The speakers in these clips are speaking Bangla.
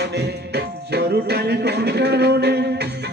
মনে ঝড়ুটালি কোন কারণে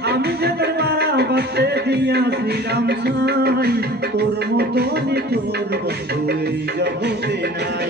আমি যে তোর মারা বাতে দিয়াছিলাম ছাই তোর মতো নিঠোর বন্ধু এই জগতে নাই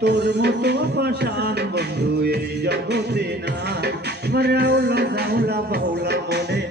তোর মতো পাষাণ বন্ধু এই জগতে নাই মারে আউলা জাউলা বাউলা মনে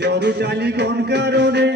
ঝড়ুটালি কোন কারণে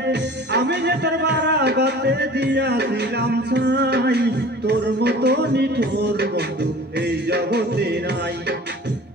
আমি যে তোর মারা বাতে দিয়াছিলাম ছাই তোর মতো নিঠোর বন্ধু এই জগতে নাই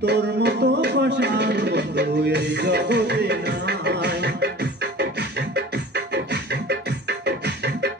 তোর মতো পাষাণ বন্ধু এই জগতে নাই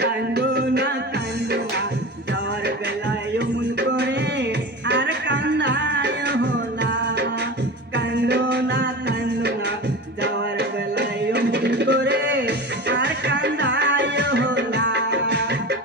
কান্দো না যাওয়ার বেলায় অমন করে আর কান্দায় হলা কান্দো না যাওয়ার বেলায় অমন করে আর কান্দায় হলা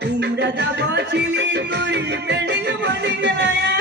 তোমরা যাব শিলিগুড়ি বেডিং বডি গেলায়া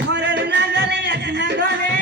মরার না জানে এক না ঘরে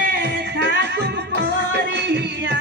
থাকুম পরিয়া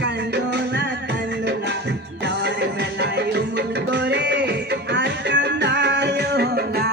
কান্দো না যাওয়ার বেলায় অমন করে আর কান্দায় হলা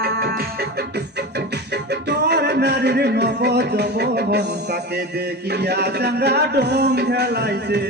তোর নারীর নব যবন তাকে দেখিয়া চাঙ্গা ডং খেলাইছে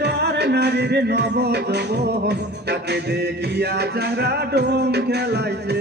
তোর নারীর নব যবন তাকে দেখিয়া চাঙ্গা ডং খেলাইছে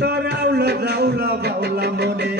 তোর আউলা জাউলা বাউলা মনে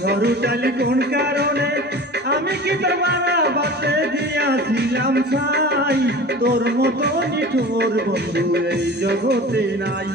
ঝড়ুটালি কোন কারণে আমি কি তোর মারা বাতে দিয়াছিলাম ছাই তোর মতো নিঠোর বন্ধু এই জগতে নাই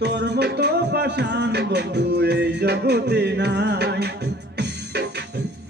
তোর মতো পাষাণ বন্ধু এই জগতে নাই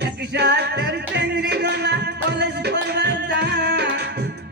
একসাথের চেংড়ি গলা কলেজ পড়বার যা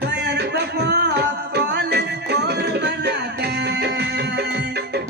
দয়ার বাবা কলেজ পড়বার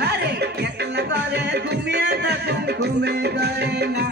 আরে একলা করে ঘুমিয়ে থাকুন ঘুমে করে না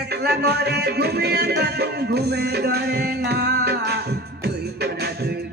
একলা করে ঘুমিয়ে থাকুন ঘুমে করে না তুই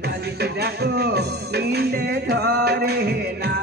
পালিশ দেখো নিন্দে ধরে না